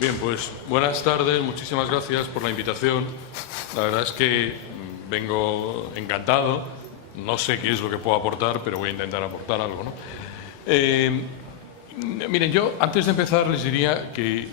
Bien, pues buenas tardes, muchísimas gracias por la invitación. La verdad es que vengo encantado. No sé qué es lo que puedo aportar, pero voy a intentar aportar algo, ¿no? Miren, yo antes de empezar les diría que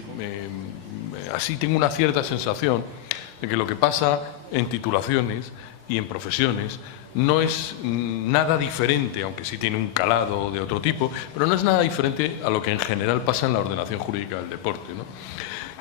así tengo una cierta sensación de que lo que pasa en titulaciones y en profesiones no es nada diferente, aunque sí tiene un calado de otro tipo, pero no es nada diferente a lo que en general pasa en la ordenación jurídica del deporte, ¿no?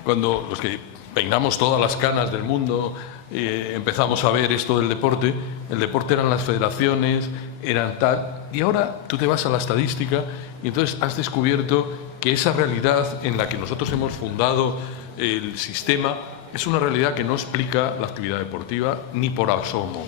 Cuando los que peinamos todas las canas del mundo empezamos a ver esto del deporte, el deporte eran las federaciones, eran tal, y ahora tú te vas a la estadística y entonces has descubierto que esa realidad en la que nosotros hemos fundado el sistema es una realidad que no explica la actividad deportiva ni por asomo.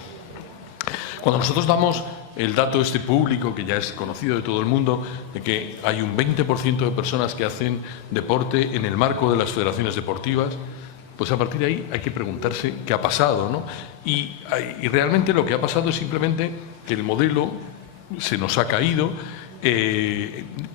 Cuando nosotros damos el dato este público, que ya es conocido de todo el mundo, de que hay un 20% de personas que hacen deporte en el marco de las federaciones deportivas, pues a partir de ahí hay que preguntarse qué ha pasado, ¿no? Y realmente lo que ha pasado es simplemente que el modelo se nos ha caído,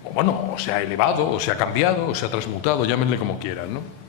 o se ha elevado, o se ha cambiado, o se ha transmutado, llámenle como quieran, ¿no?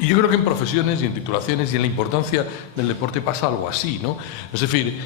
Y yo creo que en profesiones y en titulaciones y en la importancia del deporte pasa algo así, ¿no? Es decir,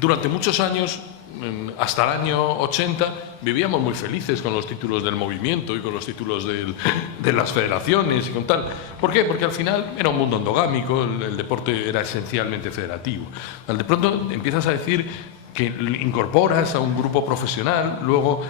durante muchos años, hasta el año 80, vivíamos muy felices con los títulos del movimiento y con los títulos de las federaciones y con tal. ¿Por qué? Porque al final era un mundo endogámico, el deporte era esencialmente federativo. De pronto empiezas a decir que incorporas a un grupo profesional, luego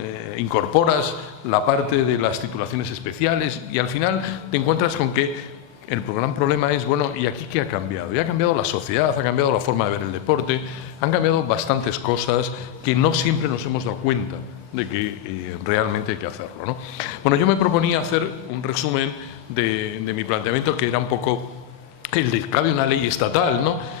incorporas la parte de las titulaciones especiales y al final te encuentras con que el gran problema es, bueno, ¿y aquí qué ha cambiado? Y ha cambiado la sociedad, ha cambiado la forma de ver el deporte, han cambiado bastantes cosas que no siempre nos hemos dado cuenta de que realmente hay que hacerlo, ¿no? Bueno, yo me proponía hacer un resumen de mi planteamiento, que era un poco el de cabe una ley estatal, ¿no?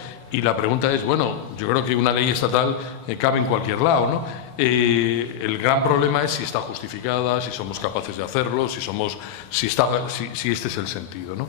Y la pregunta es, bueno, yo creo que una ley estatal cabe en cualquier lado, ¿no? El gran problema es si está justificada, si somos capaces de hacerlo, si este es el sentido, ¿no?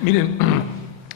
Miren,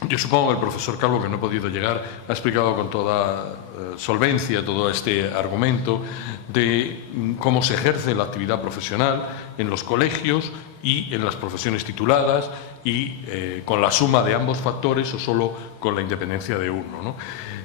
yo supongo que el profesor Calvo, que no ha podido llegar, ha explicado con toda solvencia todo este argumento de cómo se ejerce la actividad profesional en los colegios y en las profesiones tituladas y con la suma de ambos factores o solo con la independencia de uno, ¿no?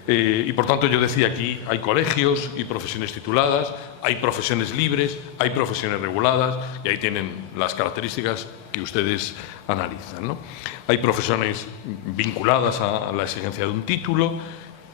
Y por tanto yo decía, aquí hay colegios y profesiones tituladas, hay profesiones libres, hay profesiones reguladas y ahí tienen las características que ustedes analizan, ¿no? Hay profesiones vinculadas a la exigencia de un título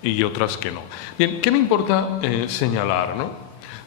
y otras que no. Bien, ¿qué me importa señalar, no?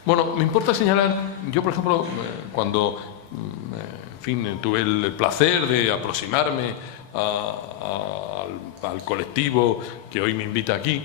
Bueno, me importa señalar, yo por ejemplo, cuando en fin, tuve el placer de aproximarme al colectivo que hoy me invita aquí,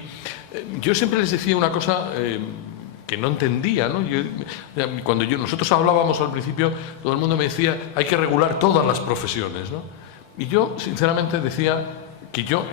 yo siempre les decía una cosa que no entendía, ¿no? Cuando nosotros hablábamos al principio, todo el mundo me decía, hay que regular todas las profesiones, ¿no? Y yo, sinceramente, decía que yo,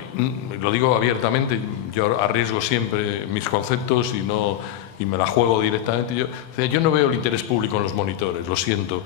lo digo abiertamente, yo arriesgo siempre mis conceptos y me la juego directamente. Yo no veo el interés público en los monitores, lo siento.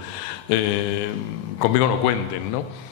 Conmigo no cuenten, ¿no?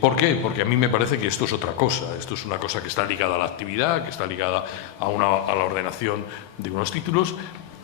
¿Por qué? Porque a mí me parece que esto es otra cosa. Esto es una cosa que está ligada a la actividad, que está ligada a la ordenación de unos títulos.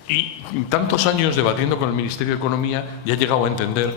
Y tantos años debatiendo con el Ministerio de Economía ya he llegado a entender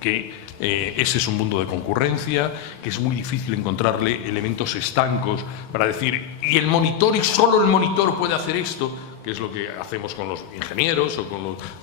que ese es un mundo de concurrencia, que es muy difícil encontrarle elementos estancos para decir, y el monitor, y solo el monitor puede hacer esto, que es lo que hacemos con los ingenieros o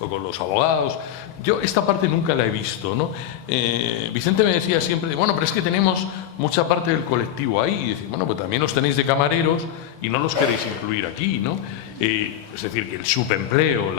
con los abogados. Yo esta parte nunca la he visto, ¿no? Vicente me decía siempre, bueno, pero es que tenemos mucha parte del colectivo ahí, y decir, bueno, pues también los tenéis de camareros y no los queréis incluir aquí, ¿no? Es decir, que el subempleo,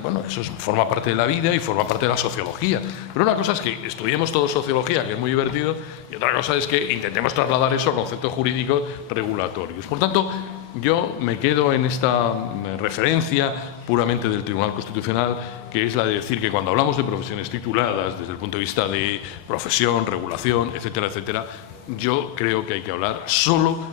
bueno, eso forma parte de la vida y forma parte de la sociología. Pero una cosa es que estudiemos todo sociología, que es muy divertido, y otra cosa es que intentemos trasladar eso a conceptos jurídicos regulatorios. Por tanto, yo me quedo en esta referencia puramente del Tribunal Constitucional, que es la de decir que cuando hablamos de profesiones tituladas, desde el punto de vista de profesión, regulación, etcétera, etcétera, yo creo que hay que hablar solo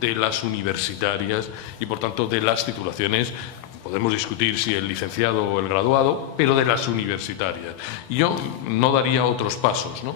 de las universitarias y, por tanto, de las titulaciones. Podemos discutir si el licenciado o el graduado, pero de las universitarias. Y yo no daría otros pasos, ¿no?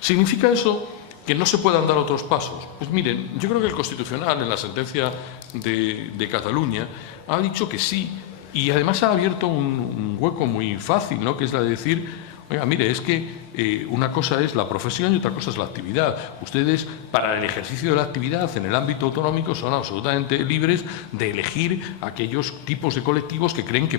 ¿Significa eso que no se puedan dar otros pasos? Pues miren, yo creo que el Constitucional, en la sentencia de Cataluña, ha dicho que sí, y además ha abierto un hueco muy fácil, ¿no? Que es la de decir, Oiga, mire, es que una cosa es la profesión y otra cosa es la actividad. Ustedes, para el ejercicio de la actividad en el ámbito autonómico, son absolutamente libres de elegir aquellos tipos de colectivos que creen que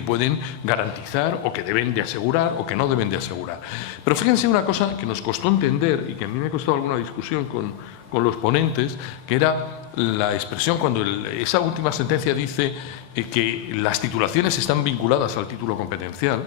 pueden garantizar o que deben de asegurar o que no deben de asegurar. Pero fíjense una cosa que nos costó entender y que a mí me ha costado alguna discusión con los ponentes, que era la expresión cuando esa última sentencia dice que las titulaciones están vinculadas al título competencial.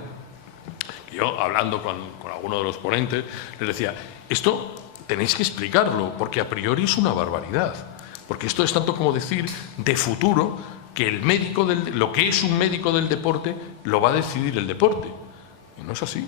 Yo, hablando con alguno de los ponentes, les decía, esto tenéis que explicarlo, porque a priori es una barbaridad. Porque esto es tanto como decir, de futuro, que el médico lo que es un médico del deporte lo va a decidir el deporte. Y no es así.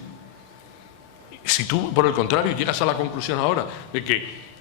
Si tú, por el contrario, llegas a la conclusión ahora de que,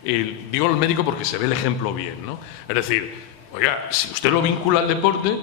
digo el médico porque se ve el ejemplo bien, ¿no? Es decir, oiga, si usted lo vincula al deporte,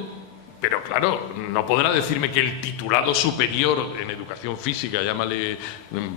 pero claro, no podrá decirme que el titulado superior en educación física, llámale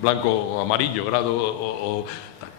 blanco o amarillo, grado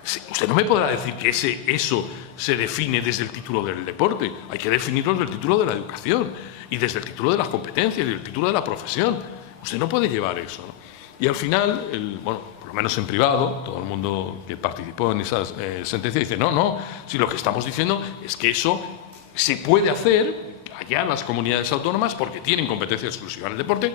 usted no me podrá decir que eso se define desde el título del deporte. Hay que definirlo desde el título de la educación y desde el título de las competencias y el título de la profesión. Usted no puede llevar eso, ¿no? Y al final, bueno, por lo menos en privado, todo el mundo que participó en esas sentencias dice, no, si lo que estamos diciendo es que eso se puede hacer allá en las comunidades autónomas porque tienen competencia exclusiva en el deporte,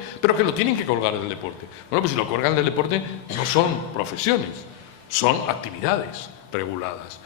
pero que lo tienen que colgar del deporte. Bueno, pues si lo colgan del deporte no son profesiones, son actividades reguladas.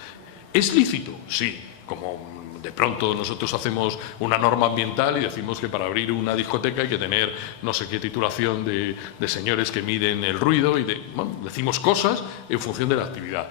¿Es lícito? Sí, como de pronto nosotros hacemos una norma ambiental y decimos que para abrir una discoteca hay que tener no sé qué titulación de señores que miden el ruido y bueno, decimos cosas en función de la actividad.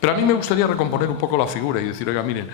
Pero a mí me gustaría recomponer un poco la figura y decir, oiga, miren,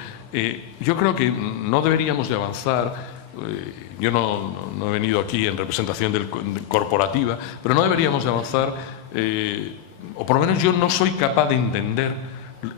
yo creo que no deberíamos de avanzar, yo no he venido aquí en representación corporativa, pero no deberíamos de avanzar, o por lo menos yo no soy capaz de entender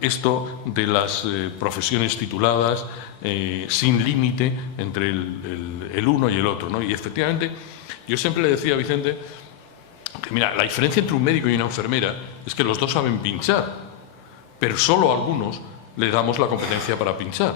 esto de las profesiones tituladas sin límite entre el uno y el otro, ¿no? Y efectivamente, yo siempre le decía a Vicente que, mira, la diferencia entre un médico y una enfermera es que los dos saben pinchar, pero solo a algunos le damos la competencia para pinchar.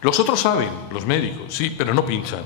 Los otros saben, los médicos, sí, pero no pinchan,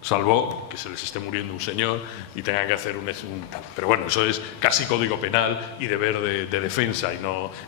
salvo que se les esté muriendo un señor y tengan que hacer un tal. Pero bueno, eso es casi código penal y deber de defensa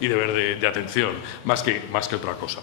y deber de atención, más que otra cosa.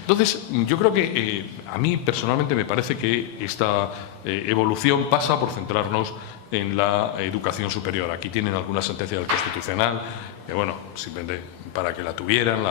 Entonces, yo creo que a mí personalmente me parece que esta evolución pasa por centrarnos en la educación superior. Aquí tienen alguna sentencia del Constitucional, que bueno, simplemente para que la tuvieran,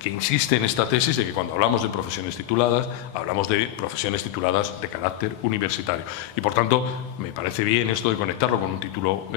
que insiste en esta tesis de que cuando hablamos de profesiones tituladas, hablamos de profesiones tituladas de carácter universitario. Y por tanto, me parece bien esto de conectarlo con un título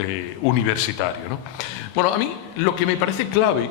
universitario, ¿no? Bueno, a mí lo que me parece clave,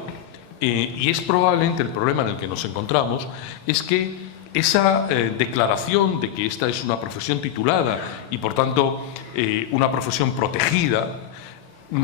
y es probablemente el problema en el que nos encontramos, es que esa declaración de que esta es una profesión titulada y, por tanto, una profesión protegida,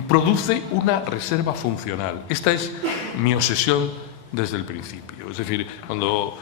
produce una reserva funcional. Esta es mi obsesión desde el principio. Es decir, cuando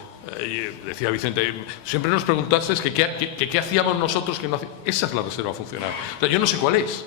decía Vicente, siempre nos preguntasteis que qué hacíamos nosotros que no hacíamos. Esa es la reserva funcional. O sea, yo no sé cuál es,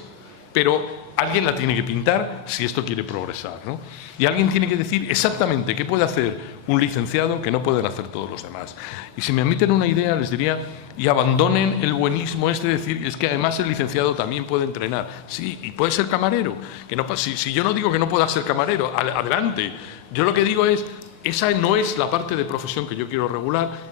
pero alguien la tiene que pintar si esto quiere progresar, ¿no? Y alguien tiene que decir exactamente qué puede hacer un licenciado que no pueden hacer todos los demás. Y si me admiten una idea, les diría, y abandonen el buenismo de decir, es que además el licenciado también puede entrenar. Sí, y puede ser camarero. Que no, si yo no digo que no pueda ser camarero, adelante. Yo lo que digo es, esa no es la parte de profesión que yo quiero regular,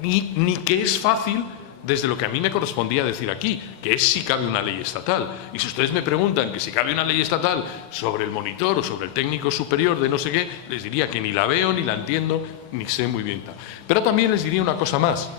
ni que es fácil desde lo que a mí me correspondía decir aquí, que es si cabe una ley estatal. Y si ustedes me preguntan que si cabe una ley estatal sobre el monitor o sobre el técnico superior de no sé qué, les diría que ni la veo, ni la entiendo, ni sé muy bien tal. Pero también les diría una cosa más,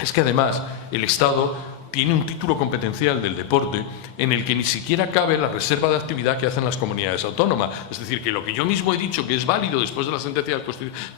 es que además el Estado tiene un título competencial del deporte en el que ni siquiera cabe la reserva de actividad que hacen las comunidades autónomas. Es decir, que lo que yo mismo he dicho que es válido después de la sentencia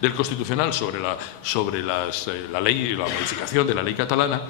del Constitucional sobre la ley, la modificación de la ley catalana,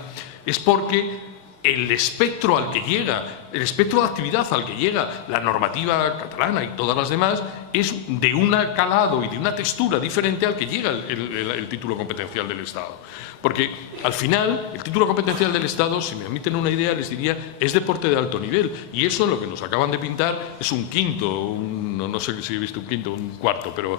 es porque el espectro al que llega, el espectro de actividad al que llega la normativa catalana y todas las demás es de un calado y de una textura diferente al que llega el título competencial del Estado. Porque al final el título competencial del Estado, si me admiten una idea, les diría, es deporte de alto nivel. Y eso lo que nos acaban de pintar es un quinto, no sé si he visto un quinto, un cuarto, pero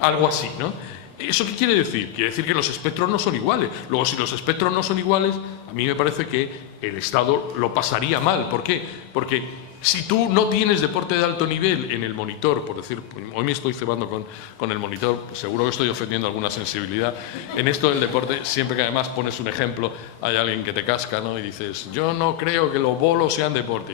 algo así, ¿no? ¿Eso qué quiere decir? Quiere decir que los espectros no son iguales. Luego, si los espectros no son iguales, a mí me parece que el Estado lo pasaría mal. ¿Por qué? Porque si tú no tienes deporte de alto nivel en el monitor, por decir, hoy me estoy cebando con el monitor, seguro que estoy ofendiendo alguna sensibilidad. En esto del deporte, siempre que además pones un ejemplo, hay alguien que te casca, ¿no? Y dices, yo no creo que los bolos sean deporte.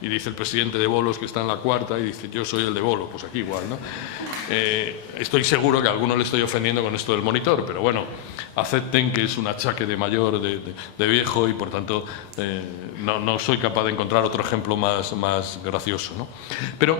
Y dice el presidente de bolos, que está en la cuarta, y dice, yo soy el de bolos. Pues aquí igual, ¿no? Estoy seguro que a alguno le estoy ofendiendo con esto del monitor, pero bueno, acepten que es un achaque de mayor, de viejo, y por tanto no soy capaz de encontrar otro ejemplo más gracioso, ¿no? Pero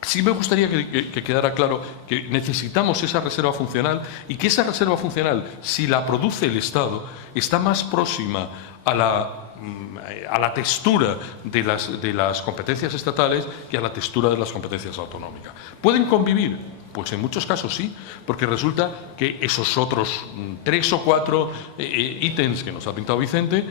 sí me gustaría que quedara claro que necesitamos esa reserva funcional, y que esa reserva funcional, si la produce el Estado, está más próxima a la textura de las competencias estatales que a la textura de las competencias autonómicas. ¿Pueden convivir? Pues en muchos casos sí, porque resulta que esos otros 3 o 4 ítems que nos ha pintado Vicente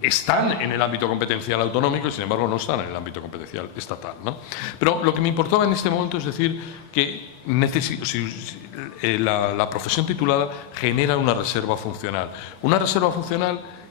están en el ámbito competencial autonómico y, sin embargo, no están en el ámbito competencial estatal, ¿no? Pero lo que me importaba en este momento es decir que la profesión titulada genera una reserva funcional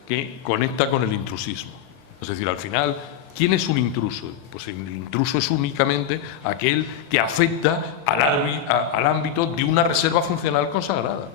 que conecta con el intrusismo. Es decir, al final, ¿quién es un intruso? Pues el intruso es únicamente aquel que afecta al ámbito de una reserva funcional consagrada.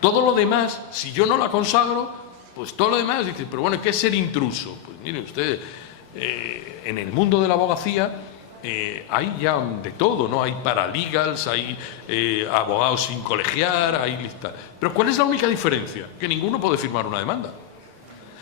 Todo lo demás, si yo no la consagro, pues todo lo demás, dice, pero bueno, ¿qué es ser intruso? Pues mire usted, en el mundo de la abogacía hay ya de todo, ¿no? Hay paralegals, hay abogados sin colegiar, hay listas. Pero ¿cuál es la única diferencia? Que ninguno puede firmar una demanda.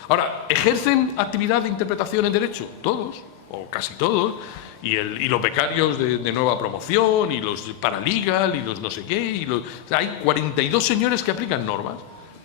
Ahora, ¿ejercen actividad de interpretación en derecho? Todos, o casi todos. Y los becarios de nueva promoción, y los paralegal, y los no sé qué. O sea, hay 42 señores que aplican normas.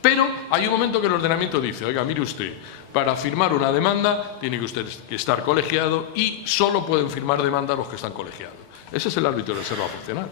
Pero hay un momento que el ordenamiento dice, oiga, mire usted, para firmar una demanda tiene que usted estar colegiado, y solo pueden firmar demanda los que están colegiados. Ese es el ámbito de reserva funcional.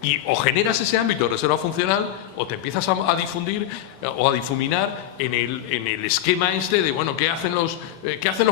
Y o generas ese ámbito de reserva funcional, o te empiezas a difundir o a difuminar en el esquema este de, bueno, ¿qué hacen los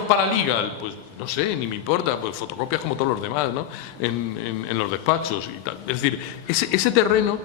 paralegal? Pues no sé, ni me importa, pues fotocopias como todos los demás, ¿no? En los despachos y tal. Es decir, ese terreno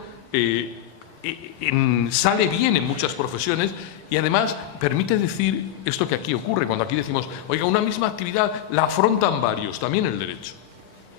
sale bien en muchas profesiones, y además permite decir esto que aquí ocurre, cuando aquí decimos, oiga, una misma actividad la afrontan varios, también el derecho.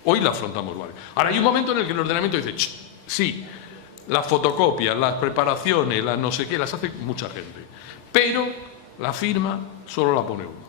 Hoy la afrontamos varios. Ahora hay un momento en el que el ordenamiento dice, sí, las fotocopias, las preparaciones, las no sé qué, las hace mucha gente, pero la firma solo la pone uno.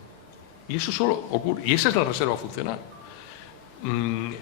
Y eso solo ocurre, y esa es la reserva funcional.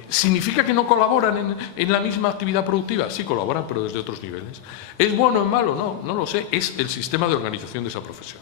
¿Significa que no colaboran en la misma actividad productiva? Sí colaboran, pero desde otros niveles. ¿Es bueno o es malo? No lo sé. Es el sistema de organización de esa profesión.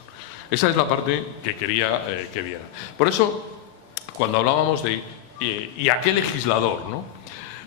Esa es la parte que quería que viera. Por eso, cuando hablábamos de ¿y a qué legislador, no?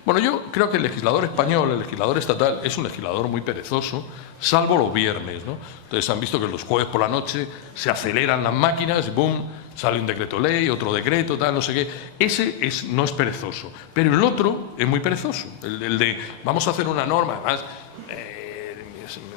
Bueno, yo creo que el legislador español, el legislador estatal, es un legislador muy perezoso, salvo los viernes, ¿no? Entonces han visto que los jueves por la noche se aceleran las máquinas, ¡boom!, sale un decreto ley, otro decreto, tal, no sé qué. Ese no es perezoso, pero el otro es muy perezoso, el de vamos a hacer una norma, además,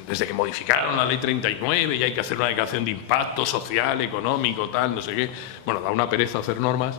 desde que modificaron la ley 39 y hay que hacer una declaración de impacto social, económico, tal, no sé qué. Bueno, da una pereza hacer normas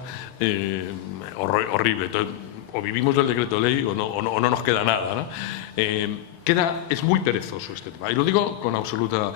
horrible. Entonces, o vivimos del decreto ley o no nos queda nada, ¿no? Es muy perezoso este tema. Y lo digo con absoluta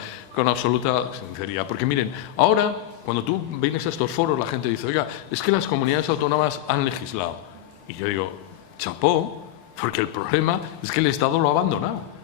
sinceridad. Porque miren, ahora, cuando tú vienes a estos foros, la gente dice, oiga, es que las comunidades autónomas han legislado. Y yo digo, chapó, porque el problema es que el Estado lo ha abandonado.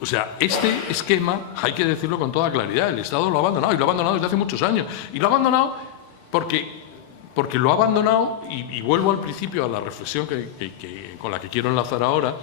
O sea, este esquema, hay que decirlo con toda claridad, el Estado lo ha abandonado, y lo ha abandonado desde hace muchos años. Y lo ha abandonado porque lo ha abandonado, y vuelvo al principio a la reflexión con la que quiero enlazar ahora,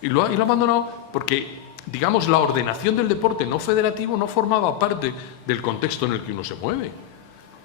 y lo ha abandonado porque, digamos, la ordenación del deporte no federativo no formaba parte del contexto en el que uno se mueve.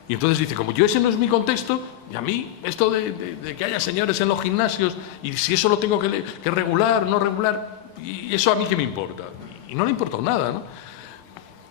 Y entonces dice, como yo ese no es mi contexto, y a mí esto de que haya señores en los gimnasios, y si eso lo tengo que regular, no regular, y eso a mí qué me importa. Y no le importa nada, ¿no?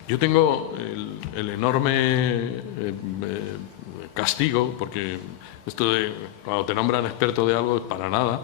Yo tengo el enorme castigo, porque esto de cuando te nombran experto de algo es para nada,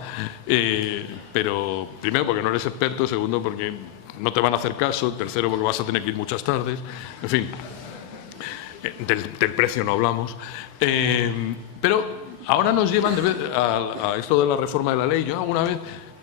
pero primero porque no eres experto, segundo porque no te van a hacer caso, tercero porque vas a tener que ir muchas tardes, en fin, del precio no hablamos, pero ahora nos llevan a esto de la reforma de la ley. Yo alguna vez,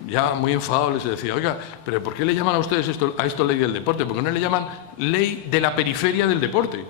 ya muy enfadado, les decía, oiga, pero ¿por qué le llaman a ustedes a esto ley del deporte? ¿Por qué no le llaman ley de la periferia del deporte?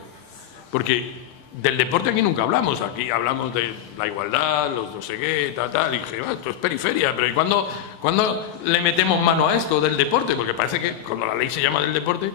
Porque Del deporte aquí nunca hablamos, aquí hablamos de la igualdad, los no sé qué, tal, y dije, esto es periferia, pero ¿y cuándo le metemos mano a esto del deporte? Porque parece que cuando la ley se llama del deporte,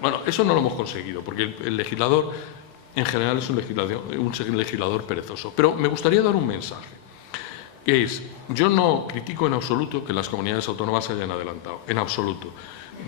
bueno, eso no lo hemos conseguido, porque el legislador en general es un legislador perezoso. Pero me gustaría dar un mensaje, que es, yo no critico en absoluto que las comunidades autónomas se hayan adelantado, en absoluto.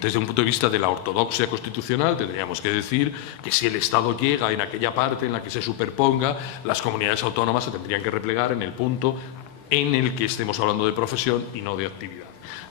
Desde un punto de vista de la ortodoxia constitucional, tendríamos que decir que si el Estado llega en aquella parte en la que se superponga, las comunidades autónomas se tendrían que replegar en el punto en el que estemos hablando de profesión y no de actividad.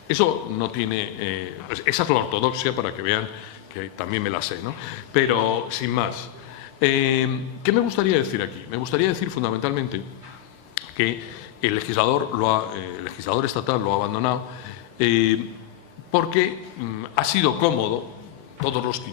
Eso no tiene... esa es la ortodoxia, para que vean que también me la sé, ¿no? Pero, sin más, ¿qué me gustaría decir aquí? Me gustaría decir fundamentalmente que el legislador estatal lo ha abandonado porque ha sido cómodo.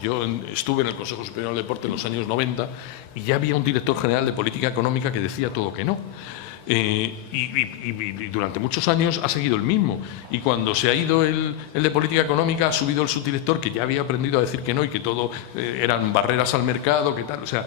Yo estuve en el Consejo Superior del Deporte en los años 90 y ya había un director general de política económica que decía todo que no. Y durante muchos años ha seguido el mismo. Y cuando se ha ido el de política económica, ha subido el subdirector que ya había aprendido a decir que no y que todo eran barreras al mercado, que tal. O sea,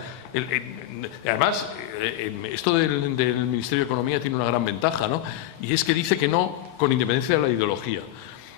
además, esto del Ministerio de Economía tiene una gran ventaja, ¿no? Y es que dice que no con independencia de la ideología.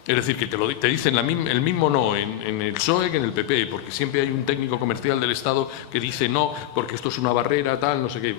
Es decir, que te dicen el mismo no en el PSOE que en el PP, porque siempre hay un técnico comercial del Estado que dice no, porque esto es una barrera, tal, no sé qué.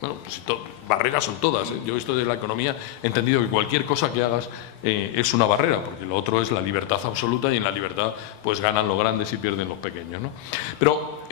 Bueno, pues barreras son todas. Yo esto de la economía he entendido que cualquier cosa que hagas es una barrera, porque lo otro es la libertad absoluta y en la libertad pues ganan los grandes y pierden los pequeños, ¿no? Pero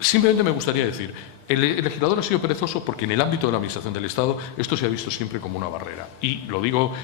simplemente me gustaría decir, el legislador ha sido perezoso porque en el ámbito de la Administración del Estado esto se ha visto siempre como una barrera. Y lo digo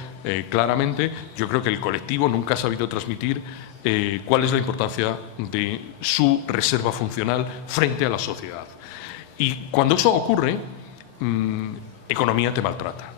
claramente, yo creo que el colectivo nunca ha sabido transmitir cuál es la importancia de su reserva funcional frente a la sociedad. Y cuando eso ocurre, economía te maltrata.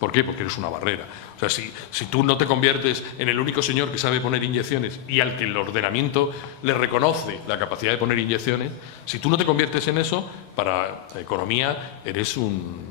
¿Por qué? Porque eres una barrera. O sea, si tú no te conviertes en el único señor que sabe poner inyecciones y al que el ordenamiento le reconoce la capacidad de poner inyecciones, si tú no te conviertes en eso, para la economía eres un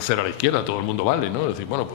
cero a la izquierda, todo el mundo vale, ¿no? Es decir, bueno,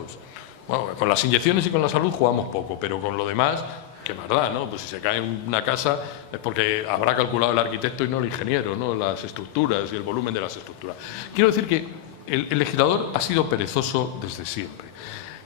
con las inyecciones y con la salud jugamos poco, pero con lo demás, qué más da, ¿no? Pues si se cae una casa es porque habrá calculado el arquitecto y no el ingeniero, ¿no? Las estructuras y el volumen de las estructuras. Quiero decir que el legislador ha sido perezoso desde siempre.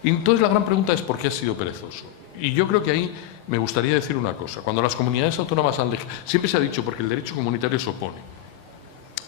Y entonces la gran pregunta es ¿por qué ha sido perezoso? Y yo creo que ahí me gustaría decir una cosa. Cuando las comunidades autónomas siempre se ha dicho porque el derecho comunitario se opone.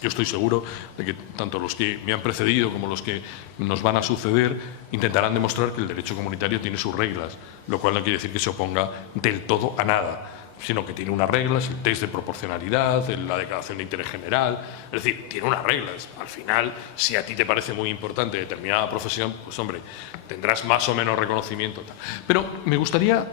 Yo estoy seguro de que tanto los que me han precedido como los que nos van a suceder intentarán demostrar que el derecho comunitario tiene sus reglas, lo cual no quiere decir que se oponga del todo a nada, sino que tiene unas reglas, el test de proporcionalidad, la declaración de interés general, es decir, tiene unas reglas. Al final, si a ti te parece muy importante determinada profesión, pues hombre, tendrás más o menos reconocimiento. Pero me gustaría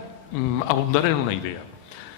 abundar en una idea.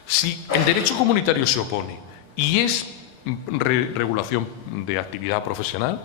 Si el derecho comunitario se opone y es regulación de actividad profesional,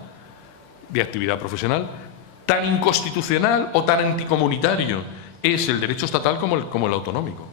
tan inconstitucional o tan anticomunitario es el derecho estatal como el autonómico.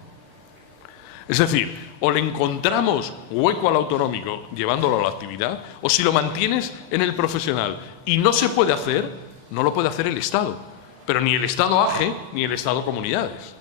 Es decir, o le encontramos hueco al autonómico llevándolo a la actividad, o si lo mantienes en el profesional y no se puede hacer, no lo puede hacer el Estado. Pero ni el Estado AGE ni el Estado comunidades.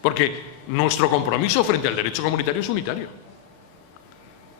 Porque nuestro compromiso frente al derecho comunitario es unitario.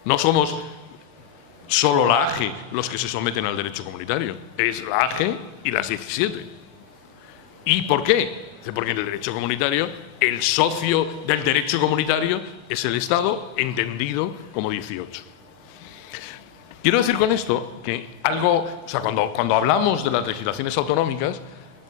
No somos solo la AGE los que se someten al derecho comunitario. Es la AGE y las 17. ¿Y por qué? Porque en el derecho comunitario, el socio del derecho comunitario es el Estado, entendido como 18. Quiero decir con esto que cuando hablamos de las legislaciones autonómicas,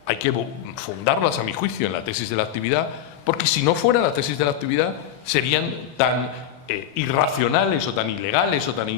hay que fundarlas, a mi juicio, en la tesis de la actividad, porque si no fuera la tesis de la actividad, serían tan irracionales o tan ilegales o tan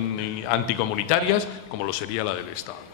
anticomunitarias como lo sería la del Estado.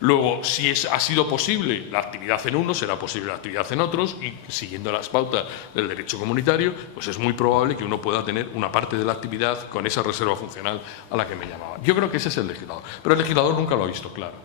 Luego, si ha sido posible la actividad en unos, será posible la actividad en otros y siguiendo las pautas del derecho comunitario, pues es muy probable que uno pueda tener una parte de la actividad con esa reserva funcional a la que me llamaba. Yo creo que ese es el legislador, pero el legislador nunca lo ha visto claro.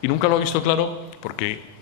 Y nunca lo ha visto claro porque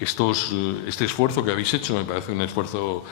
este esfuerzo que habéis hecho me parece un esfuerzo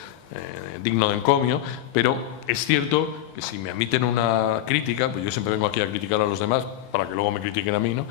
digno de encomio, pero es cierto que si me admiten una crítica, pues yo siempre vengo aquí a criticar a los demás para que luego me critiquen a mí, ¿no?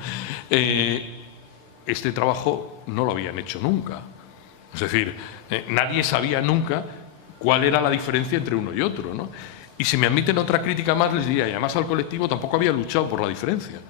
Este trabajo no lo habían hecho nunca. Es decir, nadie sabía nunca cuál era la diferencia entre uno y otro, ¿no? Y si me admiten otra crítica más, les diría, y además al colectivo tampoco había luchado por la diferencia.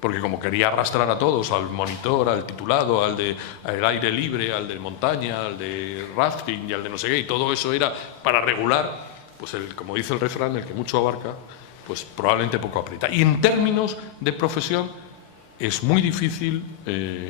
Porque como quería arrastrar a todos, al monitor, al titulado, al aire libre, al de montaña, al de rafting y al de no sé qué, y todo eso era para regular, pues como dice el refrán, el que mucho abarca, pues probablemente poco aprieta. Y en términos de profesión es muy difícil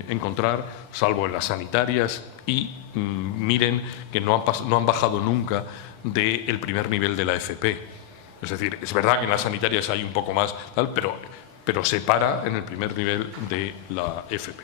encontrar, salvo en las sanitarias, y miren que no han bajado nunca del primer nivel de la FP. Es decir, es verdad que en las sanitarias hay un poco más, tal, pero se para en el primer nivel de la FP.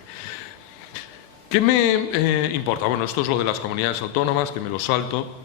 ¿Qué me importa? Bueno, esto es lo de las comunidades autónomas, que me lo salto,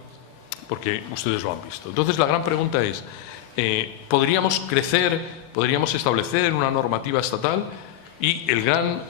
porque ustedes lo han visto. Entonces, la gran pregunta es, ¿podríamos crecer, podríamos establecer una normativa estatal? Y el gran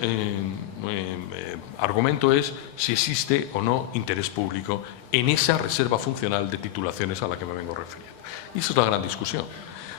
argumento es si existe o no interés público en esa reserva funcional de titulaciones a la que me vengo refiriendo. Y esa es la gran discusión.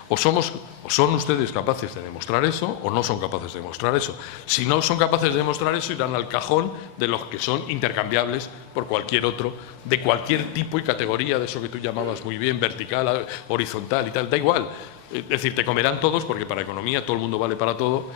O son ustedes capaces de demostrar eso o no son capaces de demostrar eso. Si no son capaces de demostrar eso, irán al cajón de los que son intercambiables por cualquier otro, de cualquier tipo y categoría, de eso que tú llamabas muy bien, vertical, horizontal y tal, da igual. Es decir, te comerán todos porque para economía todo el mundo vale para todo,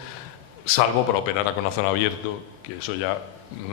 salvo para operar a corazón abierto, que eso ya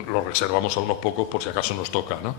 lo reservamos a unos pocos por si acaso nos toca, ¿no?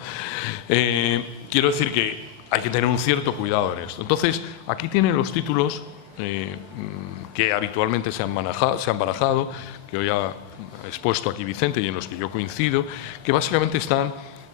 Quiero decir que hay que tener un cierto cuidado en esto. Entonces, aquí tienen los títulos que habitualmente se han barajado, que hoy ha expuesto aquí Vicente y en los que yo coincido, que básicamente están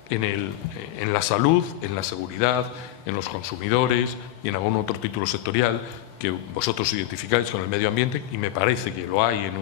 en la salud, en la seguridad, en los consumidores y en algún otro título sectorial que vosotros identificáis con el medio ambiente, y me parece que lo hay en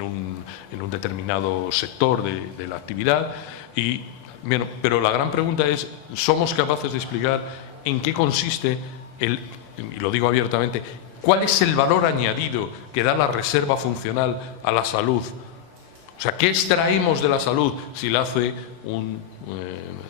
un determinado sector de la actividad. Y, bueno, pero la gran pregunta es, ¿somos capaces de explicar en qué consiste, y lo digo abiertamente, cuál es el valor añadido que da la reserva funcional a la salud? O sea, ¿qué extraemos de la salud si la hace un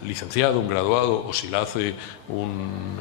licenciado, un graduado, o si la hace un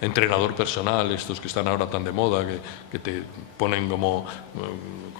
entrenador personal, estos que están ahora tan de moda, que te ponen como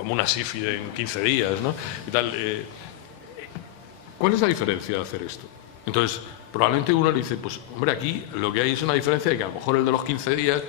una sífide en 15 días, ¿no? Y tal. ¿Cuál es la diferencia de hacer esto? Entonces, probablemente uno le dice, pues, hombre, aquí lo que hay es una diferencia de que a lo mejor el de los 15 días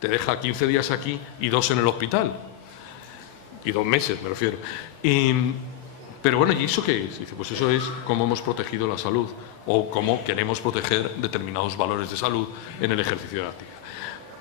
te deja 15 días aquí y 2 en el hospital. Y 2 meses, me refiero. Pero bueno, ¿y eso qué es? Dice, pues eso es cómo hemos protegido la salud o cómo queremos proteger determinados valores de salud en el ejercicio de la actividad.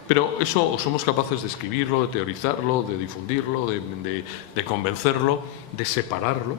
Pero eso o somos capaces de escribirlo, de teorizarlo, de difundirlo, de convencerlo, de separarlo.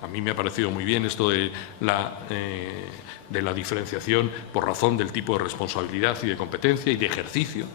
A mí me ha parecido muy bien esto de la diferenciación por razón del tipo de responsabilidad y de competencia y de ejercicio.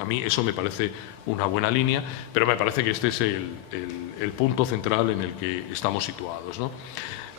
A mí eso me parece una buena línea, pero me parece que este es el punto central en el que estamos situados, ¿no?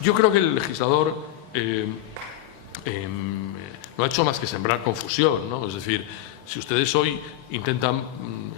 Yo creo que el legislador no ha hecho más que sembrar confusión, ¿no? Es decir, si ustedes hoy intentan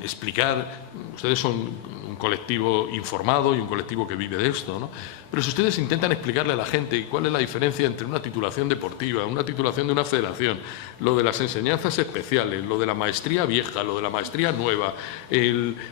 explicar, ustedes son un colectivo informado y un colectivo que vive de esto, ¿no? Pero si ustedes intentan explicarle a la gente cuál es la diferencia entre una titulación deportiva, una titulación de una federación, lo de las enseñanzas especiales, lo de la maestría vieja, lo de la maestría nueva,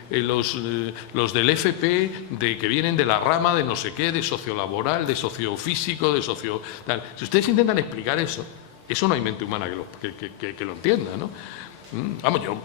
los del FP que vienen de la rama de no sé qué, de sociolaboral, de sociofísico, de socio... Tal. Si ustedes intentan explicar eso no hay mente humana que lo entienda, ¿no? Vamos, yo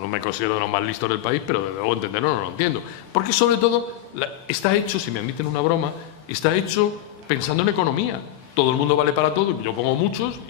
no me considero lo más listo del país, pero de luego entenderlo no lo entiendo. Porque sobre todo está hecho, si me admiten una broma, está hecho pensando en economía. Todo el mundo vale para todo, yo pongo muchos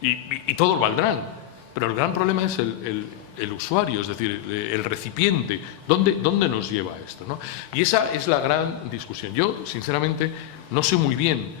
y todos valdrán. Pero el gran problema es el usuario, es decir, el recipiente. ¿Dónde nos lleva esto, ¿no? Y esa es la gran discusión. Yo, sinceramente, no sé muy bien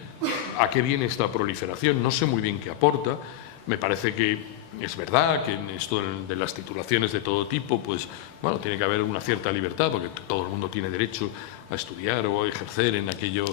a qué viene esta proliferación, no sé muy bien qué aporta. Me parece que es verdad que en esto de las titulaciones de todo tipo, pues, bueno, tiene que haber una cierta libertad, porque todo el mundo tiene derecho a estudiar o a ejercer en aquello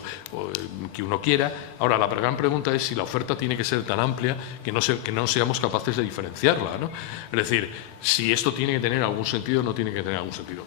que uno quiera. Ahora, la gran pregunta es si la oferta tiene que ser tan amplia que no seamos capaces de diferenciarla, ¿no? Es decir, si esto tiene que tener algún sentido o no tiene que tener algún sentido.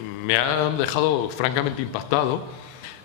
Me ha dejado francamente impactado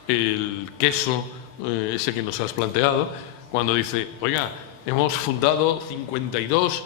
el queso ese que nos has planteado, cuando dice, oiga, hemos fundado 52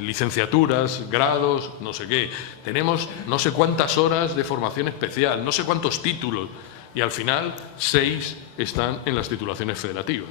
licenciaturas, grados, no sé qué. Tenemos no sé cuántas horas de formación especial, no sé cuántos títulos. Y al final, 6 están en las titulaciones federativas.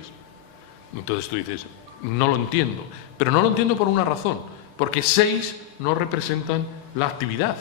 Entonces tú dices, No lo entiendo. Pero no lo entiendo por una razón, porque 6 no representan la actividad,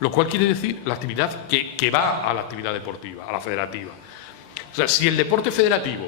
lo cual quiere decir la actividad que va a la actividad deportiva, a la federativa. O sea, si el deporte federativo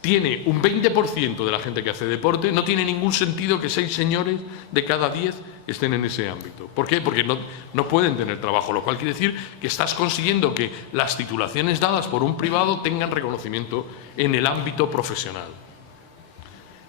tiene un 20% de la gente que hace deporte, no tiene ningún sentido que 6 señores de cada 10 estén en ese ámbito. ¿Por qué? Porque no pueden tener trabajo, lo cual quiere decir que estás consiguiendo que las titulaciones dadas por un privado tengan reconocimiento en el ámbito profesional.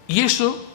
Y eso,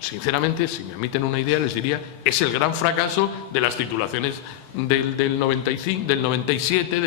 sinceramente, si me admiten una idea, les diría, es el gran fracaso de las titulaciones del 95, del 97,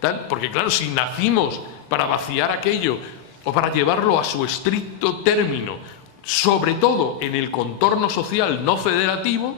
tal, porque claro, si nacimos para vaciar aquello o para llevarlo a su estricto término, sobre todo en el contorno social no federativo,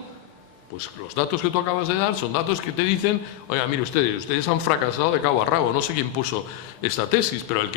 pues los datos que tú acabas de dar son datos que te dicen, oiga, mire ustedes han fracasado de cabo a rabo, no sé quién puso esta tesis, pero el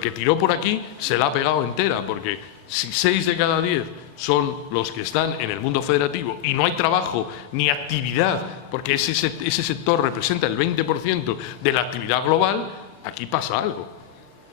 que tiró por aquí se la ha pegado entera, porque si 6 de cada 10 son los que están en el mundo federativo y no hay trabajo ni actividad, porque ese sector representa el 20% de la actividad global, aquí pasa algo.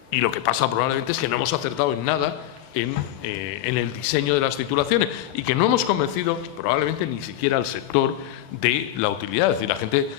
Y lo que pasa probablemente es que no hemos acertado en nada en el diseño de las titulaciones y que no hemos convencido probablemente ni siquiera al sector de la utilidad. Es decir, la gente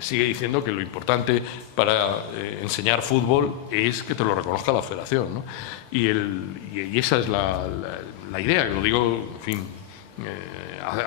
sigue diciendo que lo importante para enseñar fútbol es que te lo reconozca la federación, ¿no? Y esa es la idea, que lo digo, en fin,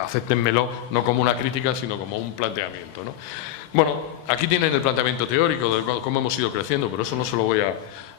acéptenmelo no como una crítica, sino como un planteamiento, ¿no? Bueno, aquí tienen el planteamiento teórico de cómo hemos ido creciendo, pero eso no se lo voy a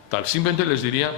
tal. Simplemente les diría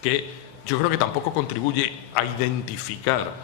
que yo creo que tampoco contribuye a identificar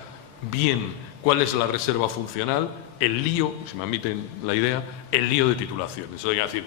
bien cuál es la reserva funcional, el lío, si me admiten la idea, el lío de titulaciones. Oiga, decir,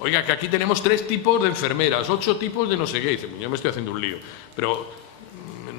oiga, que aquí tenemos 3 tipos de enfermeras, 8 tipos de no sé qué. Dice, yo me estoy haciendo un lío. Pero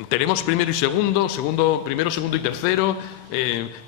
tenemos primero y segundo, primero, segundo y tercero,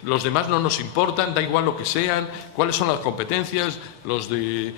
los demás no nos importan, da igual lo que sean, cuáles son las competencias, los de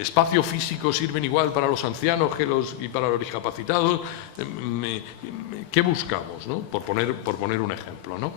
espacio físico sirven igual para los ancianos y para los discapacitados. ¿Qué buscamos, ¿no? Por poner un ejemplo, ¿no?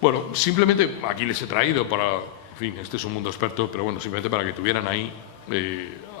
Bueno, simplemente aquí les he traído para, en fin, este es un mundo experto, pero bueno, simplemente para que tuvieran ahí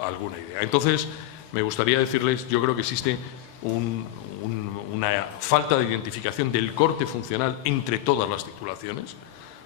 alguna idea. Entonces, me gustaría decirles, yo creo que existe una falta de identificación del corte funcional entre todas las titulaciones.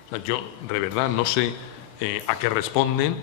O sea, yo de verdad no sé a qué responden,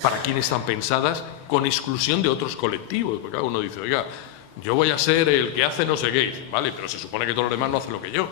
para quién están pensadas, con exclusión de otros colectivos. Porque cada uno dice, oiga, yo voy a ser el que hace no sé qué. Vale, pero se supone que todos los demás no hacen lo que yo.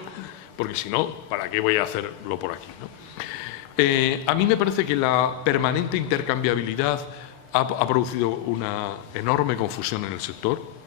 Porque si no, ¿para qué voy a hacerlo por aquí, ¿no? A mí me parece que la permanente intercambiabilidad ha producido una enorme confusión en el sector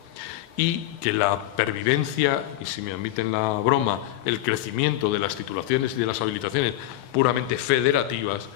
y que la pervivencia, y si me admiten la broma, el crecimiento de las titulaciones y de las habilitaciones puramente federativas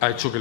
hace que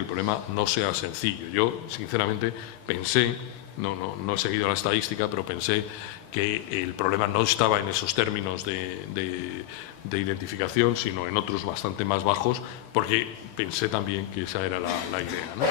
el problema no sea sencillo. Yo, sinceramente, pensé, no he seguido la estadística, pero pensé que el problema no estaba en esos términos de identificación, sino en otros bastante más bajos, porque pensé también que esa era la idea, ¿no?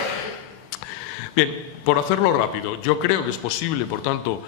Bien, por hacerlo rápido, yo creo que es posible, por tanto,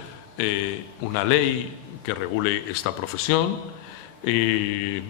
una ley que regule esta profesión. Si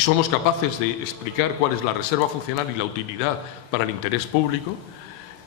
somos capaces de explicar cuál es la reserva funcional y la utilidad para el interés público,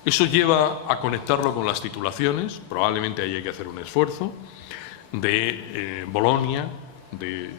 eso lleva a conectarlo con las titulaciones, probablemente ahí hay que hacer un esfuerzo, de Bolonia, de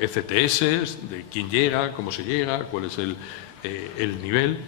ECTS, de quién llega, cómo se llega, cuál es el nivel.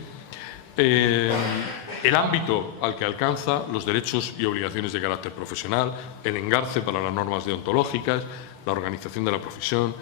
El ámbito al que alcanza, los derechos y obligaciones de carácter profesional, el engarce para las normas deontológicas, la organización de la profesión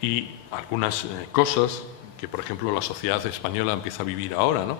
y algunas cosas que, por ejemplo, la sociedad española empieza a vivir ahora, ¿no?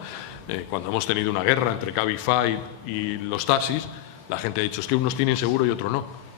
Cuando hemos tenido una guerra entre Cabify y los taxis, la gente ha dicho, es que unos tienen seguro y otros no.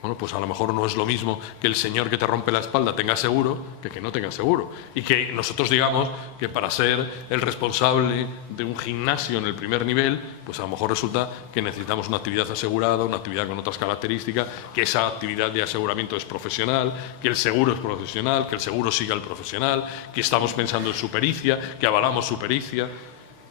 Bueno, pues a lo mejor no es lo mismo que el señor que te rompe la espalda tenga seguro que no tenga seguro. Y que nosotros digamos que para ser el responsable de un gimnasio en el primer nivel, pues a lo mejor resulta que necesitamos una actividad asegurada, una actividad con otras características, que esa actividad de aseguramiento es profesional, que el seguro es profesional, que el seguro siga al profesional, que estamos pensando en su pericia, que avalamos su pericia,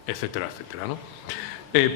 etcétera, etcétera, ¿no?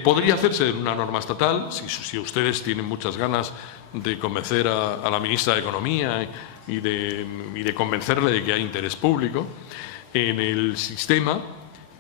Podría hacerse en una norma estatal, si ustedes tienen muchas ganas de convencer a la ministra de Economía y de convencerle de que hay interés público en el sistema.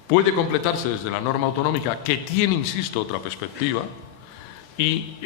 Puede completarse desde la norma autonómica, que tiene, insisto, otra perspectiva, y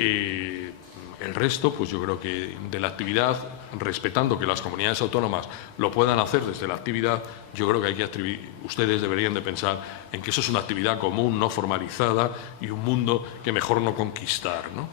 el resto, pues yo creo que de la actividad, respetando que las comunidades autónomas lo puedan hacer desde la actividad, yo creo que hay que ustedes deberían de pensar en que eso es una actividad común, no formalizada y un mundo que mejor no conquistar, ¿no?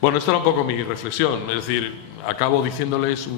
Bueno, esta era un poco mi reflexión, es decir, acabo diciéndoles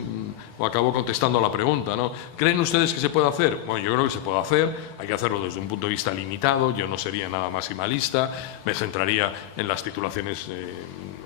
o acabo contestando a la pregunta, ¿no? ¿Creen ustedes que se puede hacer? Bueno, yo creo que se puede hacer, hay que hacerlo desde un punto de vista limitado, yo no sería nada maximalista, me centraría en las titulaciones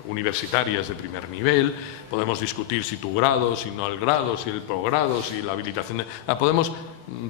universitarias de primer nivel, podemos discutir si tu grado, si no el grado, si el posgrado, si la habilitación podemos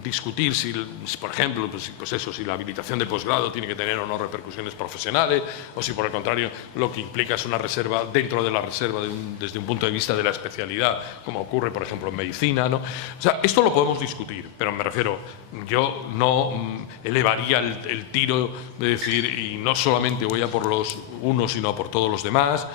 discutir si, por ejemplo, pues eso, si la habilitación de posgrado tiene que tener o no repercusiones profesionales, o si por el contrario lo que implica es una reserva dentro de la reserva desde un punto de vista de la especialidad, como ocurre, por ejemplo, en medicina, ¿no? O sea, esto lo podemos discutir, pero me refiero, yo no elevaría el tiro de decir, y no solamente voy a por los unos, sino a por todos los demás.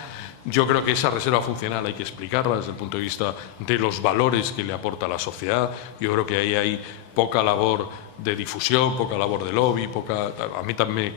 Yo creo que esa reserva funcional hay que explicarla desde el punto de vista de los valores que le aporta a la sociedad. Yo creo que ahí hay poca labor de difusión, poca labor de lobby, a mí también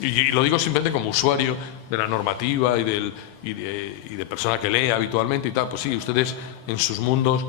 y lo digo simplemente como usuario de la normativa y de persona que lee habitualmente y tal. Pues sí, ustedes en sus mundos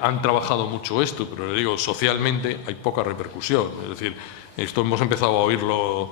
han trabajado mucho esto, pero le digo, socialmente hay poca repercusión. Es decir, esto hemos empezado a oírlo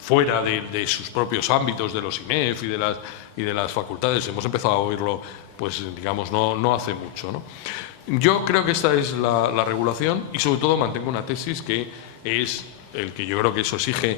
fuera de sus propios ámbitos, de los INEF y de las facultades. Hemos empezado a oírlo, pues digamos, no hace mucho, ¿no? Yo creo que esta es la regulación y sobre todo mantengo una tesis que es el que yo creo que eso exige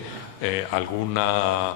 alguna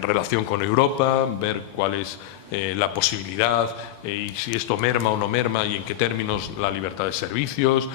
relación con Europa, ver cuál es la posibilidad y si esto merma o no merma y en qué términos la libertad de servicios,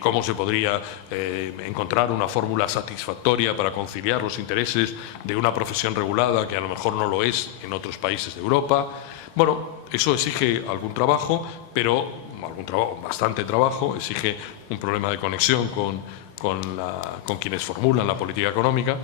cómo se podría encontrar una fórmula satisfactoria para conciliar los intereses de una profesión regulada que a lo mejor no lo es en otros países de Europa. Bueno, eso exige algún trabajo, pero bastante trabajo, exige un problema de conexión con quienes formulan la política económica.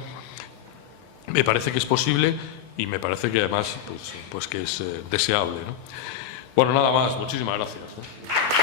Me parece que es posible y me parece que además pues que es deseable, ¿no? Bueno, nada más. Muchísimas gracias, ¿no?